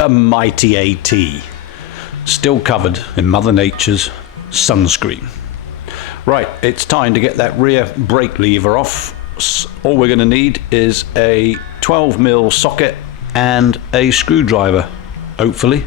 the mighty AT, still covered in Mother Nature's sunscreen. Right, it's time to get that rear brake lever off. All we're going to need is a 12mm socket and a screwdriver, hopefully.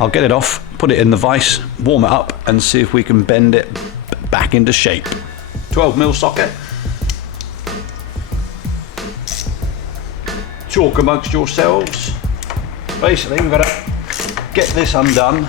I'll get it off, put it in the vise, warm it up and see if we can bend it back into shape. 12mm socket. Talk amongst yourselves. Basically, we've got to get this undone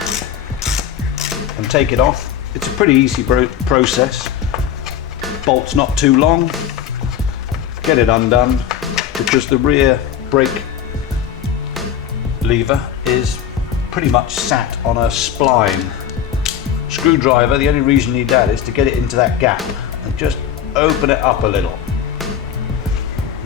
and take it off. It's a pretty easy process. Bolt's not too long. Get it undone because the rear brake lever is pretty much sat on a spline. Screwdriver, the only reason you need that is to get it into that gap and just open it up a little.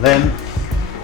Then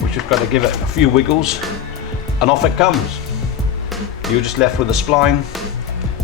we've just got to give it a few wiggles and off it comes. You're just left with the spline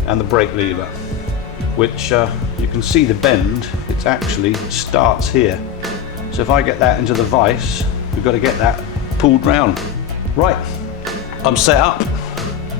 and the brake lever, which you can see the bend. It actually starts here. So if I get that into the vise, we've got to get that pulled round. Right, I'm set up.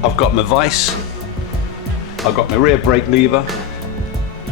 I've got my vise, I've got my rear brake lever,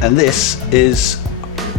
and this is,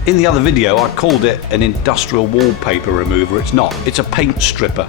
in the other video I called it an industrial wallpaper remover. It's not, it's a paint stripper.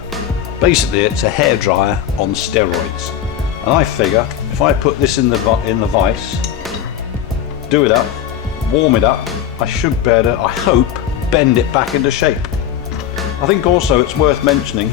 Basically it's a hairdryer on steroids. And I figure if I put this in the vise, do it up, warm it up, I should be able to, I hope, bend it back into shape. I think also it's worth mentioning,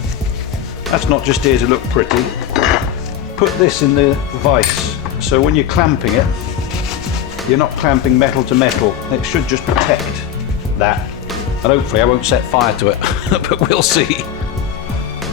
that's not just here to look pretty. Put this in the vise, so when you're clamping it, you're not clamping metal to metal. It should just protect that, and hopefully I won't set fire to it, but we'll see.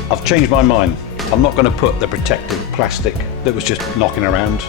I've changed my mind. I'm not going to put the protective plastic that was just knocking around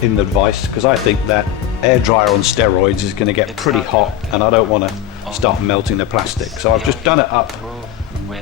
in the vise, because I think that air dryer on steroids is going to get pretty hot and I don't want to start melting the plastic. So I've just done it up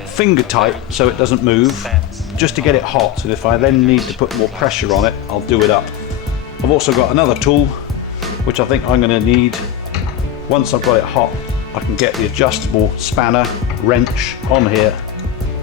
finger tight so it doesn't move, just to get it hot, and if I then need to put more pressure on it, I'll do it up. I've also got another tool which I think I'm going to need. Once I've got it hot, I can get the adjustable spanner wrench on here,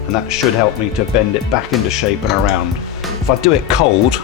and that should help me to bend it back into shape and around. If I do it cold,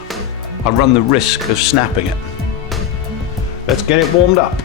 I run the risk of snapping it. Let's get it warmed up.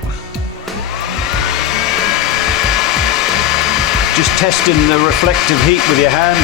Just testing the reflective heat with your hand.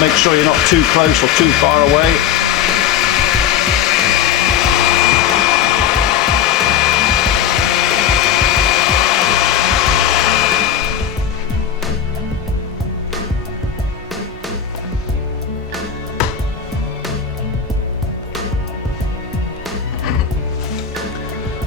Make sure you're not too close or too far away.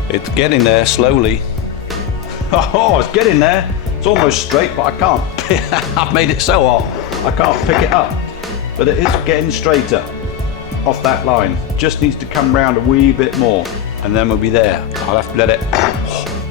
It's getting there slowly. Oh, it's getting there. It's almost straight, but I can't. I've made it so hot, I can't pick it up. But it is getting straighter off that line. Just needs to come round a wee bit more, and then we'll be there. I'll have to let it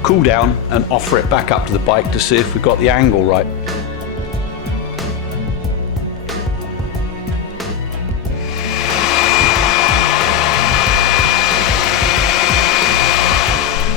cool down and offer it back up to the bike to see if we've got the angle right.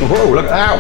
Whoa, look, ow!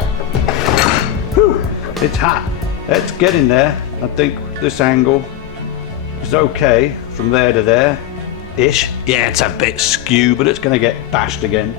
Whew, it's hot. Let's get in there. I think this angle is okay from there to there-ish. Yeah, it's a bit skew, but it's going to get bashed again.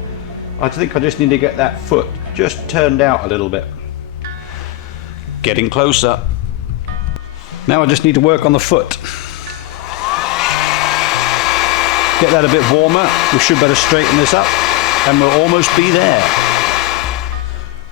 I think I just need to get that foot just turned out a little bit. Getting closer. Now I just need to work on the foot. Get that a bit warmer. We should better straighten this up, and we'll almost be there.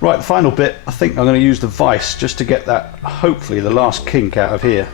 Right, the final bit, I think I'm going to use the vise just to get that, hopefully, the last kink out of here.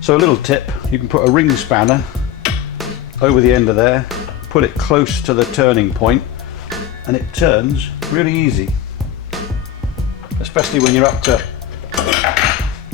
So a little tip, you can put a ring spanner over the end of there, put it close to the turning point, and it turns really easy. Especially when you're up to,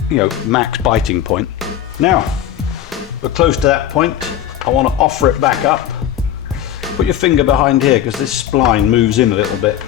you know, max biting point. Now, we're close to that point. I want to offer it back up. Put your finger behind here because this spline moves in a little bit.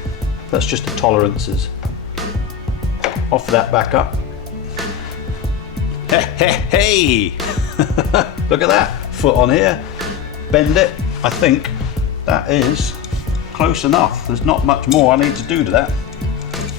That's just the tolerances. Offer that back up. Hey, hey, hey! Look at that, foot on here. Bend it. I think that is close enough. There's not much more I need to do to that.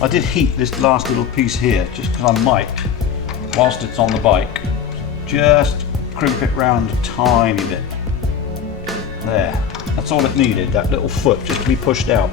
I did heat this last little piece here just because I might, whilst it's on the bike, just crimp it round a tiny bit. There, that's all it needed, that little foot just to be pushed out.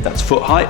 That's foot height.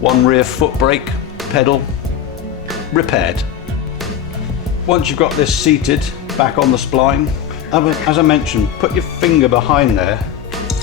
One rear foot brake pedal repaired. Once you've got this seated back on the spline, as I mentioned, put your finger behind there,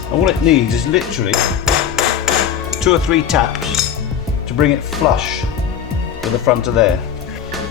and all it needs is literally 2 or 3 taps to bring it flush with the front of there,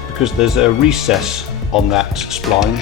because there's a recess on that spline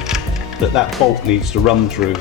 that bolt needs to run through,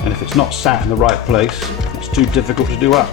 and if it's not sat in the right place, it's too difficult to do up.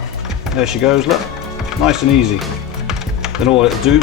There she goes, look, nice and easy. Then all it'll do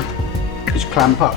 is clamp up.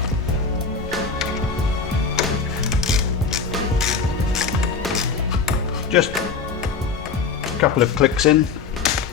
Just a couple of clicks in,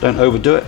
don't overdo it,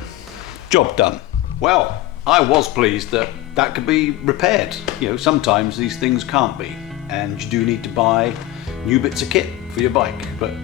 job done. Well, I was pleased that that could be repaired. You know, sometimes these things can't be, and you do need to buy new bits of kit for your bike, but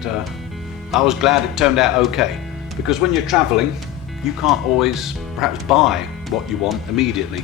I was glad it turned out okay, because when you're traveling, you can't always perhaps buy what you want immediately,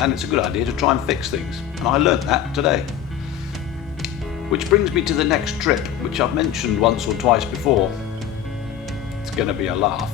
and it's a good idea to try and fix things, and I learnt that today. Which brings me to the next trip, which I've mentioned once or twice before. It's going to be a laugh.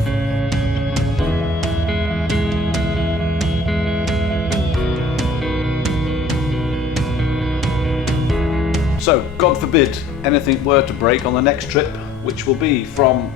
So, God forbid anything were to break on the next trip, which will be from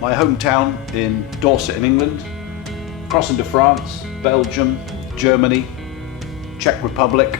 my hometown in Dorset in England, across into France, Belgium, Germany, Czech Republic,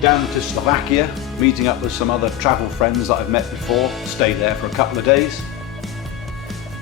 down to Slovakia, meeting up with some other travel friends that I've met before, stayed there for a couple of days,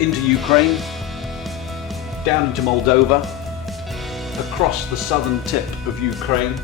into Ukraine, down into Moldova, across the southern tip of Ukraine,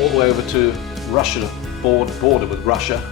all the way over to Russia, border with Russia,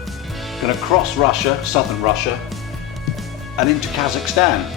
going to cross Russia, southern Russia, and into Kazakhstan.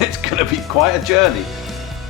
It's going to be quite a journey.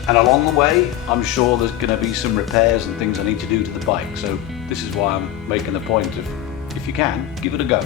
And along the way, I'm sure there's going to be some repairs and things I need to do to the bike. So this is why I'm making the point of, if you can, give it a go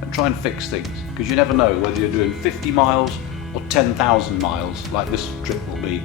and try and fix things. Because you never know whether you're doing 50 miles or 10,000 miles like this trip will be.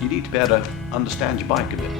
You need to be able to understand your bike a bit.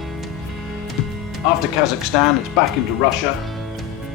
After Kazakhstan, it's back into Russia,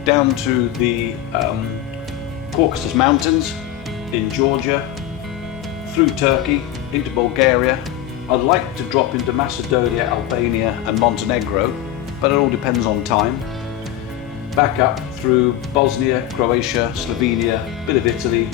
down to the Caucasus Mountains in Georgia, through Turkey, into Bulgaria. I'd like to drop into Macedonia, Albania and Montenegro, but it all depends on time. Back up through Bosnia, Croatia, Slovenia, bit of Italy,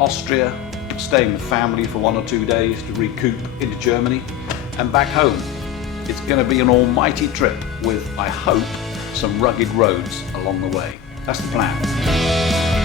Austria, staying with family for 1 or 2 days to recoup, into Germany, and back home. It's going to be an almighty trip with, I hope, some rugged roads along the way. That's the plan.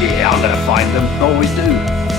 Yeah, I'm going to find them, always do.